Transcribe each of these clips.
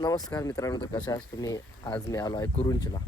नमस्कार मित्रांनो, तर कशा आहात तुम्ही? आज मी आलो आहे कुरुंचला.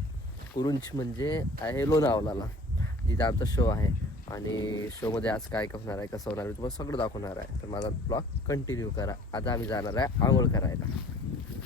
कुरुंच म्हणजे आहे लोणावळ्याला, जिथे आमचा शो आहे. आणि शोमध्ये आज काय होणार आहे, कसं होणार आहे, तुम्हाला सगळं दाखवणार आहे. तर माझा ब्लॉग कंटिन्यू करा. आता आम्ही जाणार आहे आंघोळ करायला.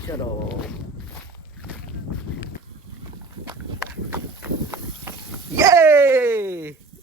चलो.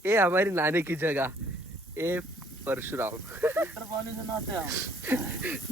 ये हमारी नानी की जगह, ए परशुराम.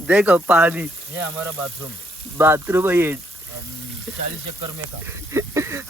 देखो पानी, ये हमारा बाथरूम है ये. 40 एकड़ में का.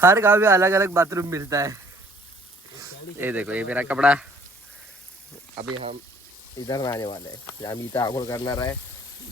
हर गांव में अलग अलग बाथरूम मिलता है. ये देखो, ये मेरा कपड़ा. अभी हम इधर नहाने वाले हैं. आम्ही इथं आंघोळ करणार आहे.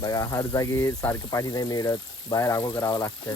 बघा, हर जागी सारखं पाणी नाही मिळत, बाहेर आंघोळ करावं लागतं.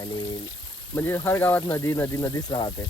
आणि म्हणजे हर गावात नदीच राहते.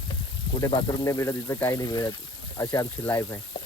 कुठे बाथरूम नाही मिळत, इथं काही नाही मिळत. अशी आमची लाईफ आहे.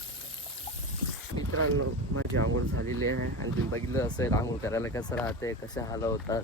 मित्रांनो, माझी आंघोळ झालेली आहे. आणि तुम्ही बघितलं असेल आंघोळ करायला कसं राहते, कसे हाल होतात,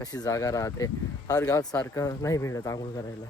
कशी जागा राहते. हर गावात सारखं नाही मिळत आंघोळ करायला.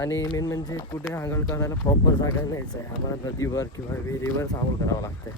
आणि मेन म्हणजे कुठे आंघोळ करायला प्रॉपर जागा नाहीच आहे. आम्हाला नदीवर किंवा विहिरीवरच आंघोळ करावं लागतं.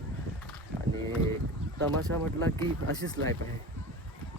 आणि तमाशा म्हटला की अशीच लाईफ आहे.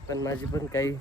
पण माझी पण काही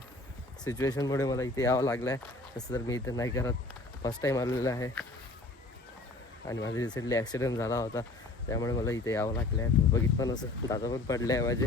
सिच्युएशनमुळे मला इथे यावं लागलं आहे. तसं तर मी इथे नाही करत, फर्स्ट टाईम आलेलं आहे. आणि माझा रिसेंटली ॲक्सिडेंट झाला होता, त्यामुळे मला इथे यावं लागलं आहे. तो बघित पण असं दादा पण पडले आहे माझे.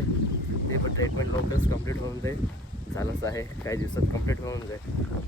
ते पण ट्रीटमेंट लवकरच कंप्लीट होऊन जाईल. झालंच आहे, काही दिवसात कंप्लीट होऊन जाईल.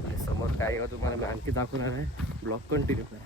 आणि समोर काय आहे तुम्हाला मी आणखी दाखवणार आहे. ब्लॉग कंटिन्यू करा.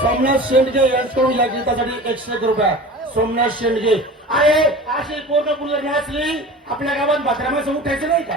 सोमनाथ शेंडगे यांच्याकडून या गीतासाठी 101 रुपये. सोमनाथ शेंडगे. अरे अशी पूर्ण पूर्ण नाचली आपल्या गावात बाथरूमाचं उठायचं नाही का?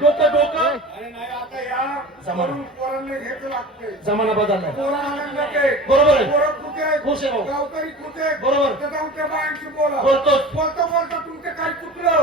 डोकं अरे नाही, आता या जमाना जमाना बदलला. बरोबर आहे, खुश आहे गावकरी कुठे. बरोबर बोलतो तुमचं काय चुकलं,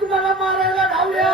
तुम्हाला मारायला धावल्या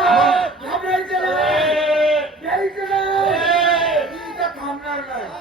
थांबणार नाही.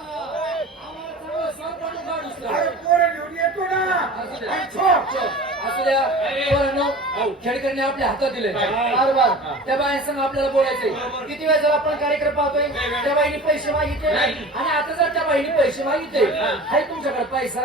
खेळकरने आपल्या हातात दिले. त्या बाईंसंग आपल्याला बोलायचंय. किती वेळा जर आपण कार्यक्रम पाहतोय, त्या बाईने पैसे मागितले. आणि आता जर त्या बाईने पैसे मागितले, आहे तुमच्याकडे पैसा,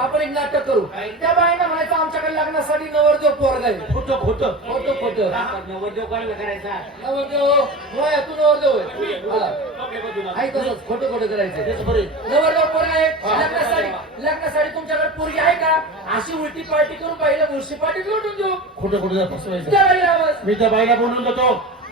आपण एक नाटक करू. त्या बाईंना म्हणायचं आमच्याकडे लग्नासाठी नवरदेव पोरगा आहे. खोटं नवरदेव काय करायचा? नवरदेव होय, तू नवरदेव आहे तसंच खोटं करायचं. नवरदेव पोरगा आहे. लग्नासाठी तुमच्याकडे पोरगी आहे का? अशी उलटी पार्टी करून बाईला मुळशी पार्टी लुटून देऊ. खोटं फसवायचं. मी त्या बाईला बोलून देतो,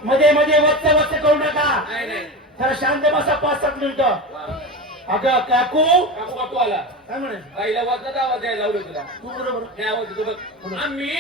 मध्ये वच्च करू नका. खरं शांत बसा 5-7 मिनिटं. अगं काकू आला काय म्हणे, बाईला वाजत आवाज द्यायला लावलं तुला. तू बरोबर हे आवाज देतो बघ. आम्ही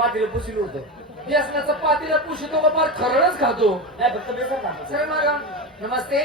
पातीला पुशील होतं. व्यसनाचं पातीला पुशितो का फार खरडच खातो. नाही फक्त बेसन खातो. सर मागा. नमस्ते.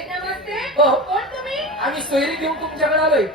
कोण तुम्ही? आम्ही सोयरी घेऊन तुमच्याकडे आलोय.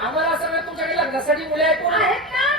आम्हाला असं वेळ तुमच्याकडे लग्नासाठी मुले आहेत.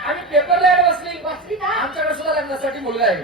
आम्ही पेपरला बसली. आमच्याकडे सुद्धा लग्नासाठी मुलगा आहे.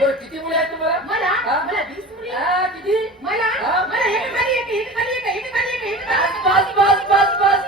बरं, किती मुले आहेत तुम्हाला? किती?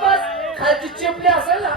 बस खालची चिपली असेल ना.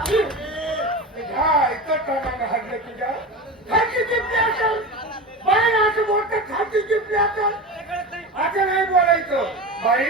आता नाही बोलायचं बाई.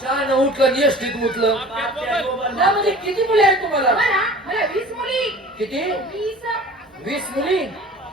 शान उठलं, निष्ठित उठलं. म्हणजे किती मुली आहेत तुम्हाला? 20 मुली. किती? 20 मुली.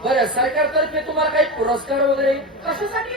बरं, सरकारतर्फे तुम्हाला काही पुरस्कार वगैरे? कशासाठी?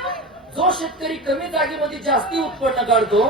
जो शेतकरी कमी जागेमध्ये जास्ती उत्पन्न काढतो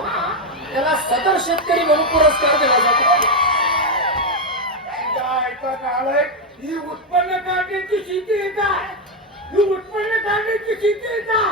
त्याला सदर शेतकरी म्हणून पुरस्कार दिला जातो. ही उत्पन्न काढण्याची शेती आहे का? ही उत्पन्न काढण्याची शेती आहे का?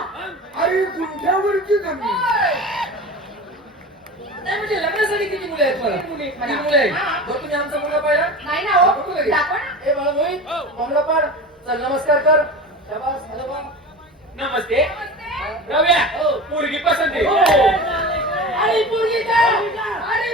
अरे गुंठ्यावरची जमीन. नाही म्हणजे लग्नासाठी किती मुले आहेत मला? मुली आहेत. बरं, तुम्ही आमचा मुलगा पाहिला? नाही ना. हो ए बाळा मोहित, मामला पाड. चल नमस्कार कर. शाबास. हॅलो बा. नमस्ते. रव्या पोरगी पसंत आहे. अरे पोरगी का? अरे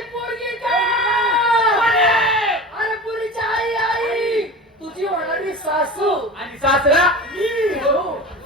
पोरीची आई तुझी होणारी सासू आणि सासरा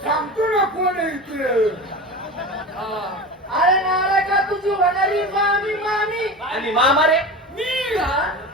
सांगतो ना कोण आहे इकडे. तुमची होणारी मामी मामी आणि मामा रे मी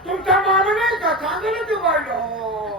तुमचा मामा नाही का चांगलं ते बायला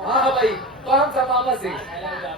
हा बाई तो आमचा मामाच आहे.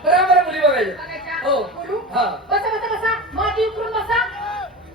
बरोबर मुली बघायच्या हो हा बसा बसा बसा माती उकरून बसा.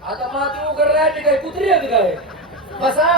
आता मग तू उघड राहते काय कुत्री आहे काय बसा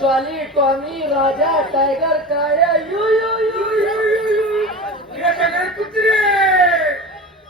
टॉली टॉमी राजा टायगर काया यू यू यू यू हे सगळे कुत्रे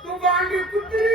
तू बांडी कुत्री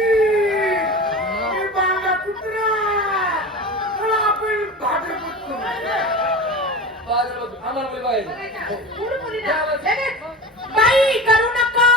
मी बांडा कुत्रा चला आपण भाजपत करू आम्हाला मुली बघायचं पुढे मुली ना. लगेच. बाई करू नका.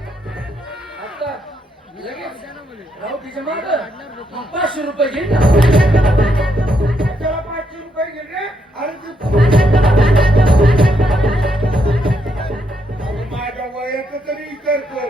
आता लगेच राहू तिच्या मागं. मग 500 रुपये घे ना त्याला 500 रुपये गेले आणि माझ्या वयाचा तरी विचार कर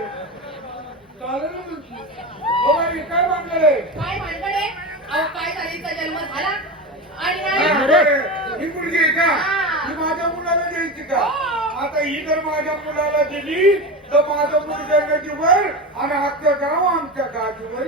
चालेल ना तुमची काय बांधलंय काय भानगडे? अहो काय झालीचा जन्म झाला आणि नाही. ही मुलगी आहे का ही माझ्या मुलाला द्यायची का आता ही जर माझ्या मुलाला दिली तर माझं मुलगा वर आणि अख्खं गाव आमच्या गादीवर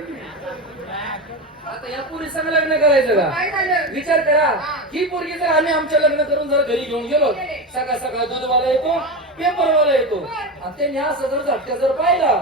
आता या पोरी संग लग्न करायचं का काय झालं? विचार करा ही पोरगी जर आम्ही आमच्या लग्न करून जर घरी घेऊन गेलो सकाळ सकाळ दूधवाला येतो पेपरवाला येतो आणि त्यांनी असं जर झटका जर पाहिला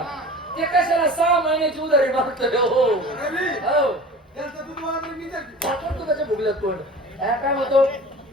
ते कशाला 6 महिन्याची उधारी मागतोय हो हो त्यांचं दूध वाजलं मी देते. आपण तू त्याच्या भुगल्यात तोंड काय म्हणतो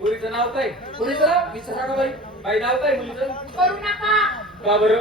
पोरीचं नाव काय पोरीचं नाव विचारा का बाई बाई नाव काय मुलीचं करू नका. का बरं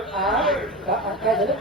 काय झालं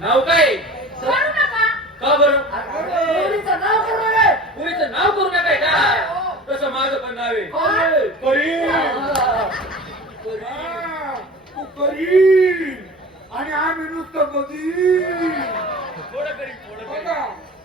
नाव काय करू नका. का बरं पोरीचं नाव करू नये. पुरीचं नाव करू नका काय तसं माझं पण नाव आहे करी हा. हा, तू करी आणि आम्ही नुसतं कधी बघा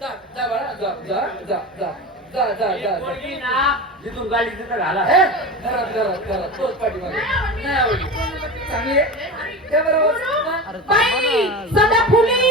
जा जा बाळा जा जा जा जा जा जा जा जिथून गाडी तिथं घाला हे? घरात घरात घरात तोच पाठीमागे नाही आवडली चांगली आहे त्या बरोबर बाई सदाफुली.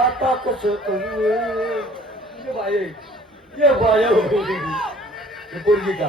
आता कसं करू ये बाय ये बाय हे पोरगी का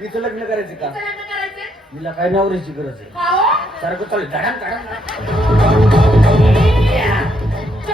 हिचं लग्न करायचं का लग्न करायचंय? हिला काय नवऱ्याची गरज आहे का हो? सारखं चालेल धडाम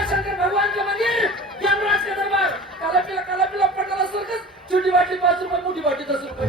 शंकर भगवान के मंदिर यमराज के दरबार काला पिला पटाला सर्कस छोटी बाटली 5 रुपये मोठी बाटली 10 रुपये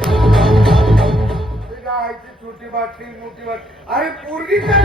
आईची छोटी बाटली मोठी बाटली अरे पोरगी काय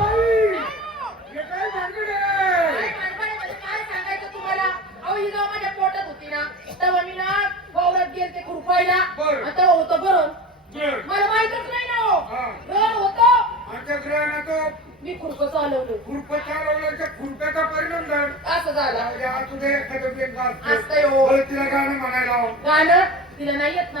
काय भानगड आहे? काय भानगडे काय सांगायचं तुम्हाला? अहो ही जेव्हा माझ्या पोटात होती ना तेव्हा मी ना वावरात गेलते खुरपायला बरं. आणि तेव्हा होतं बरं बरं. मला माहितच नाही ना हो हा. बरं होतं आमच्या ग्रहानं मी खुरपं चालवलं खुरपं चालवल्याच्या खुरप्याचा परिणाम झाला असं झालं तुझे एखादं बेंग असतंय हो. बरं, तिला गाणं म्हणायला लाव. गाणं तिला नाही येत ना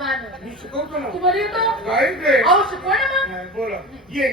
गाणं मी शिकवतो ना तुम्हाला येतं गाईन रे अहो शिकवा ना मग नाही, बोला ये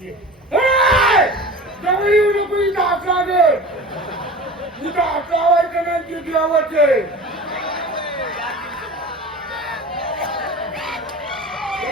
ये. ए! जवळ येऊ नको इथं हात लागेल इथं हात लावायचं नाही तिथे लावायचे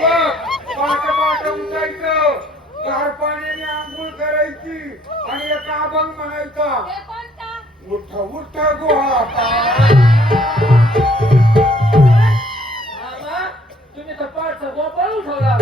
पाठ उठायचं गार पाण्याने आंघोळ करायची आणि एका अभंग म्हणायचा हे कोणता? उठा उठा गोहा मामा तुम्ही तर पाठचा गोपाळ उठवला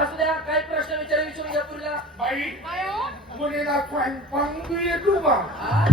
असू द्या काही प्रश्न विचारून घ्या तुला बाई काय हो? मुलीला स्वयंपाक येतो का हा?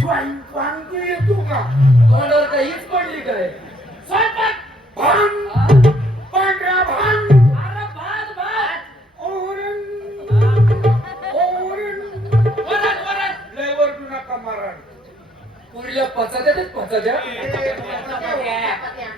स्वयंपाक येतो का तोंडावर काहीच पडली काय स्वयंपाक भांग पांढरा भांग अरे भात भात ओरण वरण वरण लय वरडू नका मारा पुरीला पचात्या देत पचात्या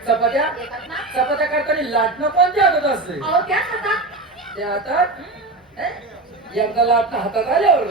चपात्या येतात ना? चपात्या करताना लाटणं कोणत्या हातात असते अहो त्या खाता त्या हातात एकदा लाटणं हातात आल्यावर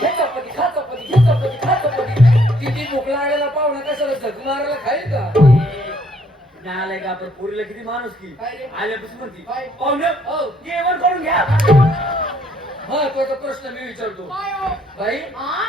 घे चपाती खा चपाती घे चपाती खा चपाती. किती भूक लागलेला पाहुणा कशाला झक मारायला खाईल का? आलाय का आपण पुरीला किती माणूस की काय रे? आल्यापासून म्हणती काय? पाहुणे हो. जेवण करून घ्या. महत्वाचा प्रश्न मी विचारतो काय हो? बाई हा?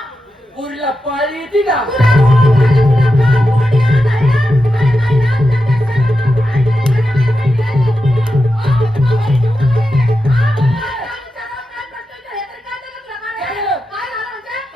पुरीला पाळी येते का? तुला तुला का कोणी आत आहे?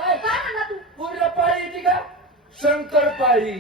अरे काय नाम पुरीला पाळी येते का? शंकर पाळी.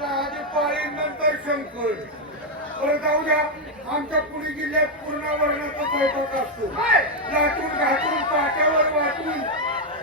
आधी पाळी नंतर शंकर. बरं जाऊ द्या. आमच्या पुणे जिल्ह्यात पूर्ण वर्णाचा स्वयंपाक असतो. लाटून घाटून पाट्यावर वाटून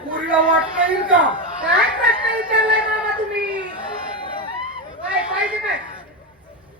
पुरीला वाटता येईल का? काय प्रश्न विचारलाय मामा तुम्ही? काय पाहिजे काय?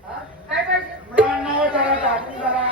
हा? काय पाहिजे? मुलांना जरा दाखवून जरा.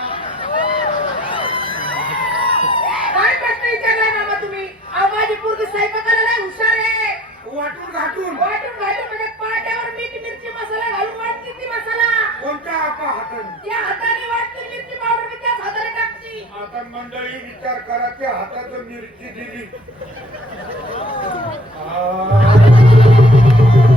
काय प्रश्न विचारलाय मामा तुम्ही? माझी पोरगी स्वयंपाकाला लय हुशार आहे. वाटून घाटून वाटून घालून म्हणजे पाट्यावर मीठ मिरची मसाला घालून वाटते ती मसाला. कोणत्या आपा हाताने? त्या हाताने वाटते मिरची पावडर मी त्याच हाताने टाकते. आता मंडळी विचार करा त्या हातात मिरची दिली.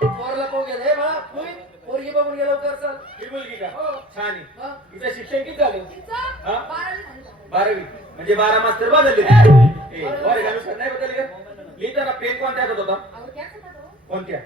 पोरला पाहू घ्या हे बाळा पोरी पोरगी बघून गेलो तर चल. ही मुलगी का हो. छान आहे. हा? तिचं शिक्षण किती झालं? तिचं हा? 12वी झालं. 12वी म्हणजे 12 मास्तर बदलले. वर्गानुसार नाही बदलले का? लिहिताना पेन कोणत्या हातात होता? अहो, त्याच हातात हो. कोणत्या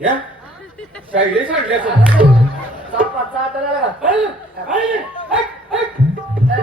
या शाळेला सांडले असं. चापा चाटायला लागा. अरे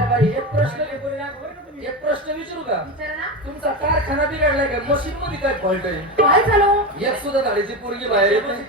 बाई एक प्रश्न एक प्रश्न विचारू का? विचारा ना. तुमचा कारखाना बिघडलाय का? मशीन मध्ये काय फॉल्ट आहे? काय झालं? एक सुद्धा झाडाची पोरगी बाहेर येत नाही.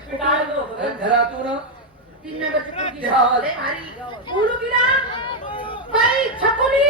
घरातून 3 मेंबरची पोरगी. द्या आवाज. लय भारी. बोलू की ना? बाई छकुली.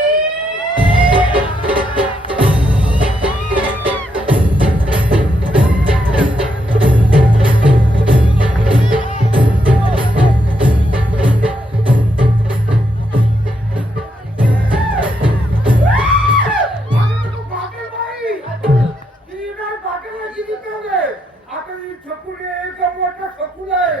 आता ही छकुली आहे का मोठा छकुल आहे?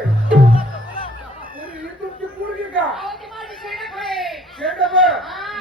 ही तुमची पोरगी का? अहो, ती माझी शेणक आहे. शेंडब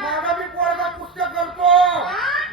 माझा मी पोरगा कुस्त्या करतो.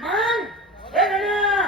मग हे गण्या,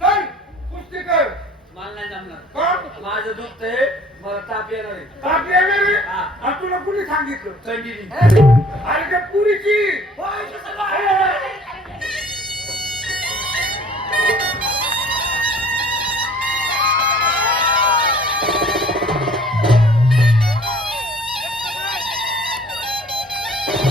चल कुस्ती कर. मला नाही जमणार. का? माझं दुखत आहे मला ताप येणार आहे. ताप येणार रे? हा. आणि तुला कुणी सांगितलं? थंडीनी. अरे त्या पुरीची.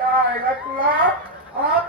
यायला तुला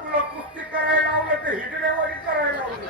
तुला कुस्ती करायला लावलं तर हिडण्यावाडी करायला लावलं.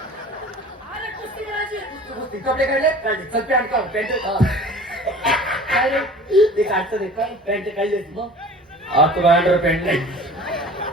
अरे कुस्ती करायची. कुस्ती कपडे काढले चल पॅन्ट काढ पॅन्ट काय रे ते काढतं ते काय पॅन्ट काय जायची मग तुला अंडर पॅन्ट नाही.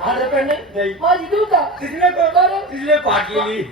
आंध्र पॅन्ट नाही. नाही माझी देऊ का? तिथले फाटलेली.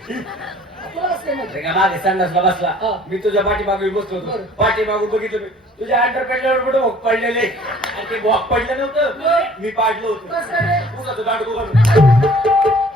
तुला कसं काय माहिती? का मागे संडासला हा. बसला मी तुझ्या पाठीमागे बसलो होतो. बरं. पाठीमागून बघितलं मी तुझ्या अंडर पॅन्टवर कुठे भोग पडलेले आणि ते भोग पडलं नव्हतं मी पाडलं होतं. कसं काय रे? तुझा तो दांडगो घालून.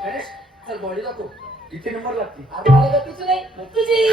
गणेश चल बॉडी दाखव. किती नंबर लागते? अरे मला का तुझी नाही तुझी.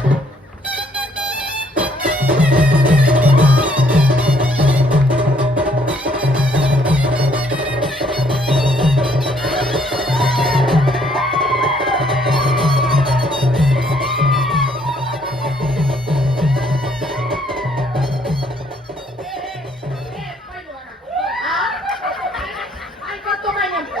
काय करतो काय नेमकं?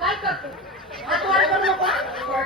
काय करतो? हातवारे करू नको.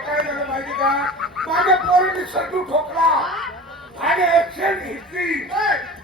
काय झालं माहिती का? माझ्या पोरीने सटू ठोकला आणि ऍक्शन घेतली.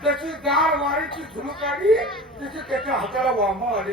त्याची गार वारीची झुलूक आली त्याची त्याच्या हाताला वाम आले.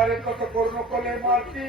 अरे कसं करू नको लय मारती.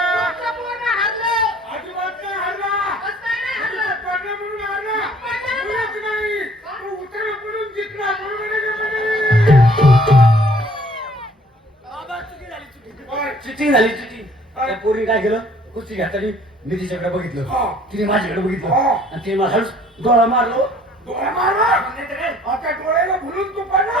चिटिंग झाली चिटिंग. त्या पोरी काय केलं कुस्ती घेताना मी तिच्याकडे बघितलं हा. तिने माझ्याकडे बघितलं हा. आणि तिने मला हळूच डोळा मारलो. डोळे मारणार आता डोळ्याला भुलून तू पाहिजे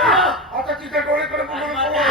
आता तिच्या डोळ्याकडे बघू नको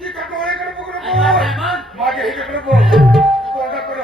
तिच्या डोळ्याकडे बघू नको माझ्या ह्याच्याकडे बघ तोंडाकडे